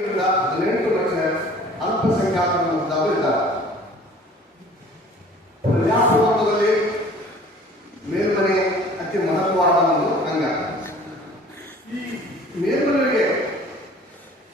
18 ಲಕ್ಷ ಅಲ್ಪಸಂಖ್ಯಾತರ ಮತದಾರರು ಇದ್ದಾರೆ. ಪ್ರಜಾಪ್ರಭುತ್ವದಲ್ಲಿ ಮೇಲ್ಮನೆ ಅತಿ ಮಹತ್ವವಾದ ಒಂದು ಅಂಗ. ಈ ಮೇಲ್ಮನೆಗೆ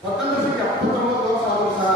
ಸ್ವತಂತ್ರ ಸಂಖ್ಯೆ 79 ವರ್ಷ ಆದರೂ ಸಹ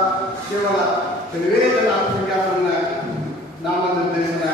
ಕೇವಲ ಕೆಲವೇ ಜನ ಅಲ್ಪಸಂಖ್ಯಾತರನ್ನ ನಾಮನಿರ್ದೇಶನ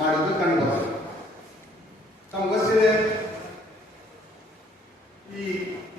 ಮಾಡಿದ್ದು ಕಂಡುಬರುತ್ತದೆ. ತಮ್ಮ ಗೊತ್ತಿದೆ, ಈ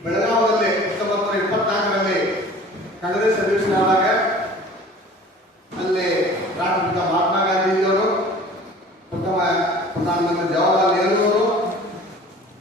ಬೆಳಗಾವಿಯಲ್ಲಿ 1924ರಲ್ಲಿ ಕಾಂಗ್ರೆಸ್ ಅಧಿವೇಶನ ಆದಾಗ ಅಲ್ಲಿ ರಾಷ್ಟ್ರಪಿತ ಮಹಾತ್ಮ ಗಾಂಧೀಜಿಯವರು, ಪ್ರಥಮ ಪ್ರಧಾನಮಂತ್ರಿ ಜವಾಹರ್ಲಾಲ್ ನೆಹರು ಅವರು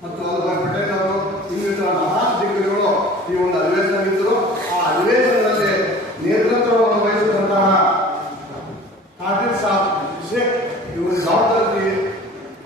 ಮತ್ತು ವಲ್ಲಭಾಯ್ ಪಟೇಲ್ ಅವರು ಇನ್ನಿತರ ಮಹಾನ್ ದಿಗ್ಗಜಗಳು ಈ ಒಂದು ಅಧಿವೇಶನವಿದ್ದರು. ಆ ಅಧಿವೇಶನದಲ್ಲಿ ನೇತೃತ್ವವನ್ನು ವಹಿಸಿದಂತಹ ಖಾದಿರ್ ಸಾಬ್ ಶೇಖ್ ಇವರ ಜವಾಬ್ದಾರಿ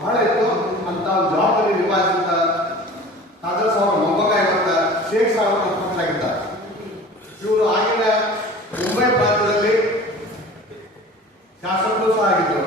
ಬಹಳ ಇತ್ತು. ಅಂತ ಜವಾಬ್ದಾರಿ ನಿಭಾಯಿಸಿದ ಖಾದರ್ ಸಾಬ್ ಮೊಮ್ಮಗ ಇವತ್ತ ಶೇಖ್ ಸಾಬ್ ಪಕ್ಕದಾಗಿದ್ದಾರೆ. ಇವರು ಆಗಿನ ಮುಂಬೈ ಪ್ರಾಂತ್ಯದಲ್ಲಿ ಶಾಸಕರು ಸಹ ಆಗಿದ್ದರು,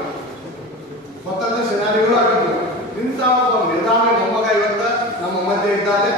ಸ್ವತಂತ್ರ ಸೇನಾನಿಗಳು ಆಗಿದ್ದರು. ಇಂಥ ಒಬ್ಬ ಮೇಧಾವಿ ಮೊಮ್ಮಗ ಇವತ್ತ ನಮ್ಮ ಮಧ್ಯೆ ಇದ್ದಾರೆ.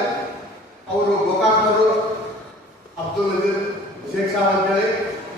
ಅವರು ಗೋಕಾಕ್ನವರು ಅಬ್ದುಲ್ ನಜೀರ್ ಶೇಖ್ ಸಾಬ್ ಅಂತೇಳಿ.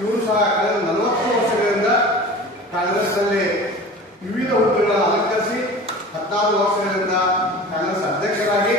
ಇವರು ಸಹ ಕಳೆದ 40 ವರ್ಷಗಳಿಂದ ಕಾಂಗ್ರೆಸ್ನಲ್ಲಿ ವಿವಿಧ ಹುದ್ದೆಗಳನ್ನು ಅಲಂಕರಿಸಿ 16 ವರ್ಷಗಳಿಂದ ಕಾಂಗ್ರೆಸ್ ಅಧ್ಯಕ್ಷರಾಗಿ,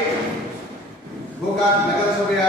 ಗೋಕಾಕ್ ನಗರಸಭೆಯ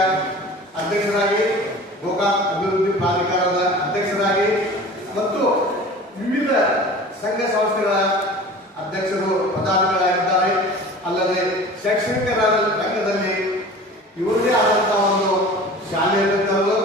ಅಧ್ಯಕ್ಷರಾಗಿ, ಗೋಕಾಕ್ ಅಭಿವೃದ್ಧಿ ಪ್ರಾಧಿಕಾರದ ಅಧ್ಯಕ್ಷರಾಗಿ ಮತ್ತು ವಿವಿಧ ಸಂಘ ಸಂಸ್ಥೆಗಳ ಅಧ್ಯಕ್ಷರು ಪದಾಧಿಕಾರಿಗಳಾಗಿದ್ದಾರೆ. ಅಲ್ಲದೆ ಶೈಕ್ಷಣಿಕ ರಂಗದಲ್ಲಿ ಇವರದೇ ಆದಂತಹ ಒಂದು ಶಾಲೆಯನ್ನು ತಂದು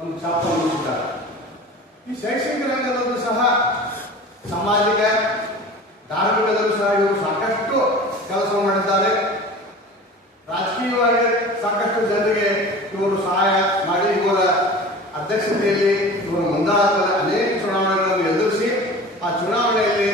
ಒಂದು ಚಾಪ್ಟರ್ ಮುಗಿಸಿದ್ದಾರೆ. ಈ ಶೈಕ್ಷಣಿಕ ರಂಗದಲ್ಲೂ ಸಹ, ಸಾಮಾಜಿಕ ಧಾರ್ಮಿಕದಲ್ಲೂ ಸಹ ಇವರು ಸಾಕಷ್ಟು ಕೆಲಸ ಮಾಡಿದ್ದಾರೆ. ರಾಜಕೀಯವಾಗಿ ಸಾಕಷ್ಟು ಜನರಿಗೆ ಇವರು ಸಹಾಯ ಮಾಡಿ, ಇವರ ಅಧ್ಯಕ್ಷತೆಯಲ್ಲಿ ಇವರು ಮುಂದಾದ ಅನೇಕ ಚುನಾವಣೆಗಳನ್ನು ಎದುರಿಸಿ ಆ ಚುನಾವಣೆಯಲ್ಲಿ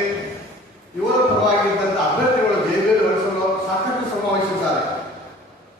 ಇವರ ಪರವಾಗಿದ್ದಂಥ ಅಭ್ಯರ್ಥಿಗಳು ಜೈಲಿನಲ್ಲಿ ಸಾಕಷ್ಟು ಶ್ರಮ ವಹಿಸಿದ್ದಾರೆ.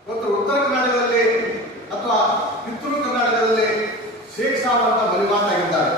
ಇವತ್ತು ಉತ್ತರ ಕರ್ನಾಟಕದಲ್ಲಿ ಅಥವಾ ಕಿತ್ತೂರು ಕರ್ನಾಟಕದಲ್ಲಿ ಶೇಖ್ ಸಾಬ್ ಅಂತ ಬಲಿಮಾತಾಗಿದ್ದಾರೆ.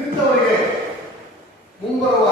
ಇಂಥವರಿಗೆ ಮುಂಬರುವ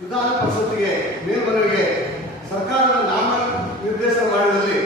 ವಿಧಾನ ಪರಿಷತ್ತಿಗೆ ಮೇಲ್ಮನವಿಗೆ ಸರ್ಕಾರದ ನಾಮ ನಿರ್ದೇಶನ ಮಾಡಿದಲ್ಲಿ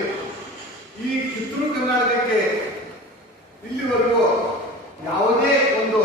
ಈ ಕಿತ್ತೂರು ಕರ್ನಾಟಕಕ್ಕೆ ಇಲ್ಲಿವರೆಗೂ ಯಾವುದೇ ಒಂದು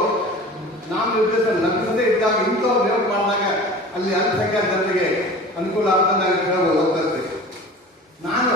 ನಾಮ ನಿರ್ದೇಶನ ಲಭಿಸದೇ ಇದ್ದಾಗ ಇಂಥವ್ರು ನೇಮಕ ಮಾಡಿದಾಗ ಅಲ್ಲಿ ಅಲ್ಪಸಂಖ್ಯಾತ ಜನತೆಗೆ ಅನುಕೂಲ ಆಗ್ತದೆ ಹೇಳ್ಬೋದು. ನಾನು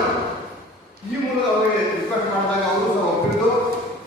ಈ ಮೂಲಕ ಅವರಿಗೆ ರಿಕ್ವೆಸ್ಟ್ ಮಾಡಿದಾಗ ಅವರು ಸಹ ಒಪ್ಪಿದ್ದು.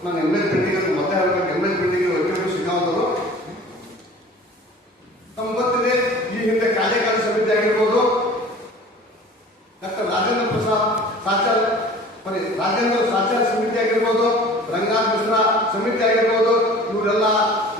ನಾನು ML ಪೆಂಡಿಗೆ ಮತ್ತೆ ಹೇಳಬೇಕು, ML ಪೆಂಡಿಗೆ ವಕೀಲರು ಶಿಕಾವತರು. ತಮ್ಗೆ ಗೊತ್ತಿದೆ, ಈ ಹಿಂದೆ ಕಾರ್ಯಕಾರಿ ಸಮಿತಿ ಆಗಿರ್ಬೋದು, ಡಾಕ್ಟರ್ ರಾಜೇಂದ್ರ ಸಾಚಾರ್ ಸಮಿತಿ ಆಗಿರ್ಬೋದು, ರಂಗನಾಥ್ ಮಿಶ್ರಾ ಸಮಿತಿ ಆಗಿರ್ಬೋದು, ಇವರೆಲ್ಲ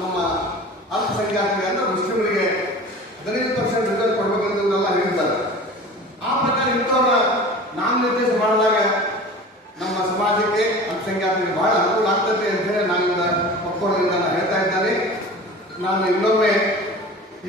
ನಮ್ಮ ಅಲ್ಪಸಂಖ್ಯಾತರಿಗೆ ಅಂದ್ರೆ ಮುಸ್ಲಿಮರಿಗೆ 15% ರಿಸರ್ವ್ ಕೊಡಬೇಕಂತ ಇವರೆಲ್ಲ ಹೇಳಿದ್ದಾರೆ. ಆ ಪ್ರಕಾರ ಇಂಥವ್ರ ನಾಮನಿರ್ದೇಶನ ಮಾಡಿದಾಗ ನಮ್ಮ ಸಮಾಜಕ್ಕೆ ಅಲ್ಪಸಂಖ್ಯಾತರಿಗೆ ಬಹಳ ಅನುಕೂಲ ಆಗ್ತದೆ ಅಂತ ಹೇಳಿ ನಾನಿಂದ ಒಪ್ಪಿಕೊಂಡಿಂದ ನಾನು ಹೇಳ್ತಾ ಇದ್ದೇನೆ. ನಾನು ಇನ್ನೊಮ್ಮೆ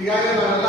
ಈಗಾಗಲೇ ನಾವೆಲ್ಲ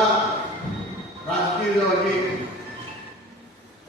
ರಾಜಕೀಯವಾಗಿ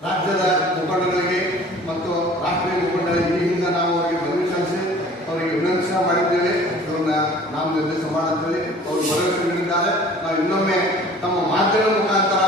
ರಾಜ್ಯದ ಮುಖಂಡಗಳಿಗೆ ಮತ್ತು ರಾಷ್ಟ್ರೀಯ ಮುಖಂಡರಿಗೆ ಈ ಹಿಂದೆ ನಾವು ಅವರಿಗೆ ಮನವಿ ಸಲ್ಲಿಸಿ ಅವರಿಗೆ ವಿನಂತಿಸ ಮಾಡಿದ್ದೇವೆ. ಇವ್ರನ್ನ ನಾಮನಿರ್ದೇಶನ ಮಾಡಂತೇಳಿ ಅವರು ಭರವಸೆ ನೀಡಿದ್ದಾರೆ. ನಾವು ಇನ್ನೊಮ್ಮೆ ತಮ್ಮ ಮಾಧ್ಯಮ ಮುಖಾಂತರ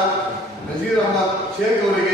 ನಜೀರ್ ಅಹಮದ್ ಶೇಖ್ ಅವರಿಗೆ